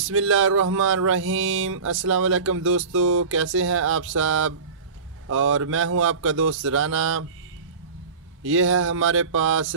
बिस्मिल्लाहिर्रहमानिर्रहीम। अस्सलाम वालेकुम दोस्तों, कैसे हैं आप सब। और मैं हूं आपका दोस्त राना। ये है हमारे पास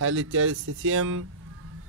हेलिचेरियम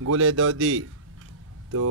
गुलेदौदी। तो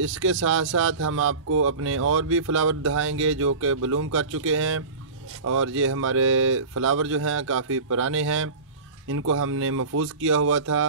इसके साथ साथ हम आपको अपने और भी फ्लावर दिखाएंगे जो कि ब्लूम कर चुके हैं। और ये हमारे फ्लावर जो हैं काफ़ी पुराने हैं, इनको हमने महफूज किया हुआ था।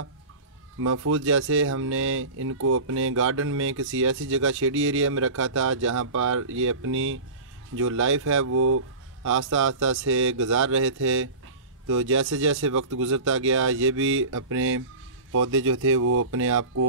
महफूज जैसे हमने इनको अपने गार्डन में किसी ऐसी जगह शेडी एरिया में रखा था जहाँ पर ये अपनी जो लाइफ है वो आस्ता आस्ता से गुजार रहे थे। तो जैसे जैसे वक्त गुज़रता गया ये भी अपने पौधे जो थे वो अपने आप को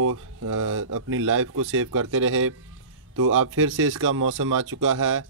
अपनी लाइफ को सेव करते रहे। तो अब फिर से इसका मौसम आ चुका है।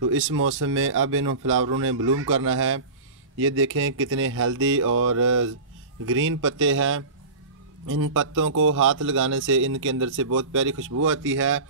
तो इस मौसम में अब इन फ्लावरों ने ब्लूम करना है। ये देखें कितने हेल्दी और ग्रीन पत्ते हैं। इन पत्तों को हाथ लगाने से इनके अंदर से बहुत प्यारी खुशबू आती है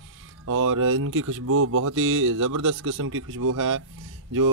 और इनकी खुशबू बहुत ही ज़बरदस्त किस्म की खुशबू है जो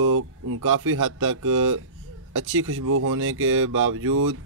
काफ़ी हद तक अच्छी खुशबू होने के बावजूद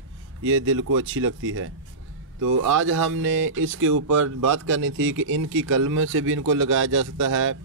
ये दिल को अच्छी लगती है। तो आज हमने इसके ऊपर बात करनी थी कि इनकी कलमों से भी इनको लगाया जा सकता है,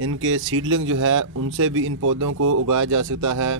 इनके सीडलिंग जो है उनसे भी इन पौधों को उगाया जा सकता है।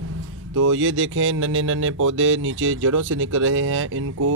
तो ये देखें नन्हे नन्हे पौधे नीचे जड़ों से निकल रहे हैं। इनको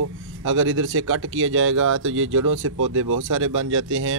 अगर इधर से कट किया जाएगा तो ये जड़ों से पौधे बहुत सारे बन जाते हैं।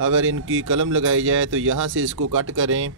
अगर इनकी कलम लगाई जाए तो यहाँ से इसको कट करें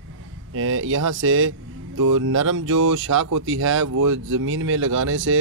यहाँ से, तो नरम जो शाख होती है वो ज़मीन में लगाने से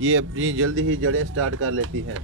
ये अपनी जल्दी ही जड़ें स्टार्ट कर लेती हैं।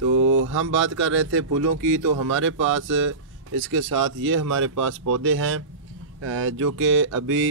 तो हम बात कर रहे थे फूलों की। तो हमारे पास इसके साथ ये हमारे पास पौधे हैं जो कि अभी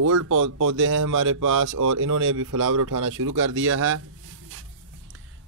ओल्ड पौधे हैं हमारे पास और इन्होंने अभी फ्लावर उठाना शुरू कर दिया है।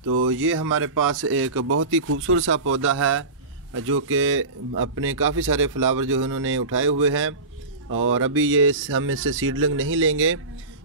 तो ये हमारे पास एक बहुत ही खूबसूरत सा पौधा है जो कि अपने काफ़ी सारे फ्लावर जो इन्होंने उठाए हुए हैं। और अभी ये हम इससे सीडलिंग नहीं लेंगे,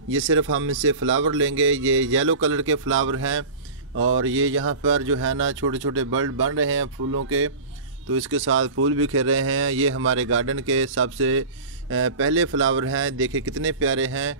ये सिर्फ हम इससे फ्लावर लेंगे। ये येलो कलर के फ्लावर हैं और ये यहाँ पर जो है ना छोटे छोटे बर्ड बन रहे हैं फूलों के। तो इसके साथ फूल भी खिल रहे हैं। ये हमारे गार्डन के सबसे पहले फ्लावर हैं। देखें कितने प्यारे हैं।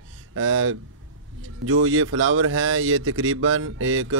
जो ये फ्लावर हैं ये तकरीबन एक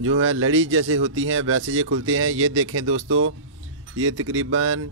जो है लड़ी जैसे होती हैं वैसे ये खुलते हैं। ये देखें दोस्तों, ये तकरीबन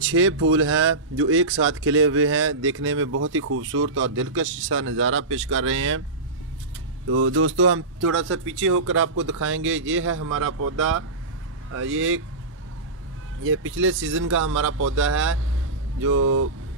6 फूल हैं जो एक साथ खिले हुए हैं। देखने में बहुत ही खूबसूरत और दिलकश सा नज़ारा पेश कर रहे हैं। तो दोस्तों हम थोड़ा सा पीछे होकर आपको दिखाएंगे। ये है हमारा पौधा। ये पिछले सीज़न का हमारा पौधा है जो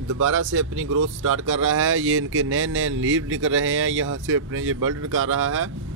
दोबारा से अपनी ग्रोथ स्टार्ट कर रहा है। ये इनके नए नए लीव निकल रहे हैं, यहाँ से अपने ये बल्ब निकाल रहा है।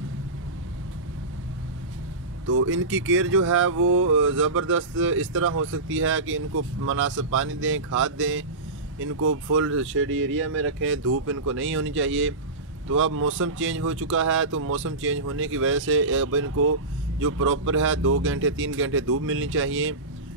तो इनकी केयर जो है वो ज़बरदस्त इस तरह हो सकती है कि इनको मुनासिब पानी दें, खाद दें, इनको फुल शेडी एरिया में रखें, धूप इनको नहीं होनी चाहिए। तो अब मौसम चेंज हो चुका है, तो मौसम चेंज होने की वजह से अब इनको जो प्रॉपर है 2 घंटे 3 घंटे धूप मिलनी चाहिए।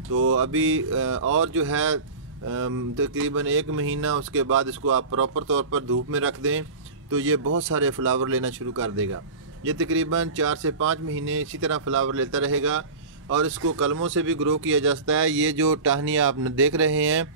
तो अभी और जो है तकरीबन 1 महीना उसके बाद इसको आप प्रॉपर तौर पर धूप में रख दें तो ये बहुत सारे फ्लावर लेना शुरू कर देगा। ये तकरीबन 4 से 5 महीने इसी तरह फ्लावर लेता रहेगा और इसको कलमों से भी ग्रो किया जा सकता है। ये जो टहनी आप देख रहे हैं,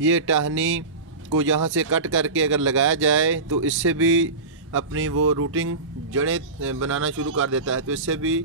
ये टहनी को यहाँ से कट करके अगर लगाया जाए तो इससे भी अपनी वो रूटिंग जड़ें बनाना शुरू कर देता है। तो इससे भी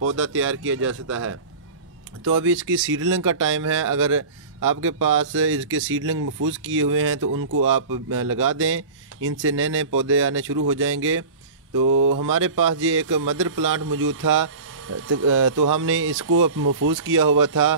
पौधा तैयार किया जा सकता है। तो अभी इसकी सीडलिंग का टाइम है। अगर आपके पास इसके सीडलिंग महफूज किए हुए हैं तो उनको आप लगा दें, इनसे नए नए पौधे आने शुरू हो जाएंगे। तो हमारे पास ये एक मदर प्लांट मौजूद था, तो हमने इसको महफूज किया हुआ था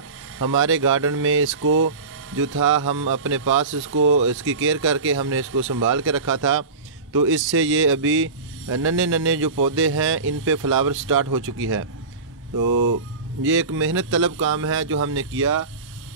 हमारे गार्डन में। इसको जो था हम अपने पास इसकी केयर करके हमने इसको संभाल के रखा था। तो इससे ये अभी नन्हे नन्हे जो पौधे हैं इन पे फ्लावर स्टार्ट हो चुकी है। तो ये एक मेहनत तलब काम है जो हमने किया।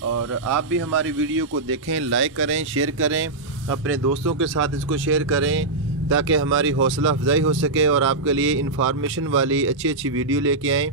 और आप भी हमारी वीडियो को देखें, लाइक करें, शेयर करें, अपने दोस्तों के साथ इसको शेयर करें ताकि हमारी हौसला अफजाई हो सके और आपके लिए इंफॉर्मेशन वाली अच्छी अच्छी वीडियो लेके आएँ।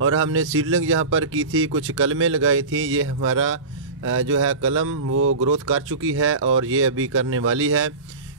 और हमने सीडलिंग जहाँ पर की थी कुछ कलमें लगाई थी। ये हमारा जो है कलम वो ग्रोथ कर चुकी है और ये अभी करने वाली है।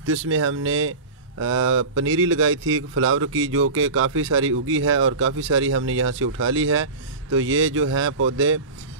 तो इसमें हमने पनीरी लगाई थी फ्लावर की जो कि काफ़ी सारी उगी है और काफ़ी सारी हमने यहाँ से उठा ली है। तो ये जो हैं पौधे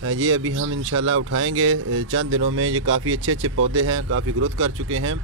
ये अभी हम इंशाल्लाह उठाएंगे चंद दिनों में। ये काफ़ी अच्छे अच्छे पौधे हैं, काफ़ी ग्रोथ कर चुके हैं।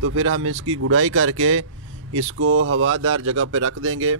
तो फिर हम इसकी गुड़ाई करके इसको हवादार जगह पे रख देंगे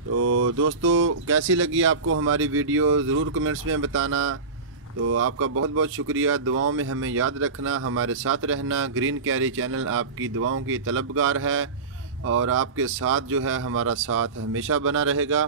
तो दोस्तों कैसी लगी आपको हमारी वीडियो ज़रूर कमेंट्स में बताना। तो आपका बहुत बहुत शुक्रिया। दुआओं में हमें याद रखना, हमारे साथ रहना। ग्रीन कैरी चैनल आपकी दुआओं की तलबगार है और आपके साथ जो है हमारा साथ हमेशा बना रहेगा।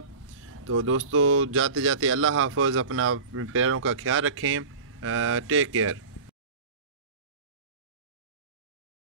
तो दोस्तों जाते जाते अल्लाह हाफ़िज़, अपना पैरों का ख्याल रखें। Take care.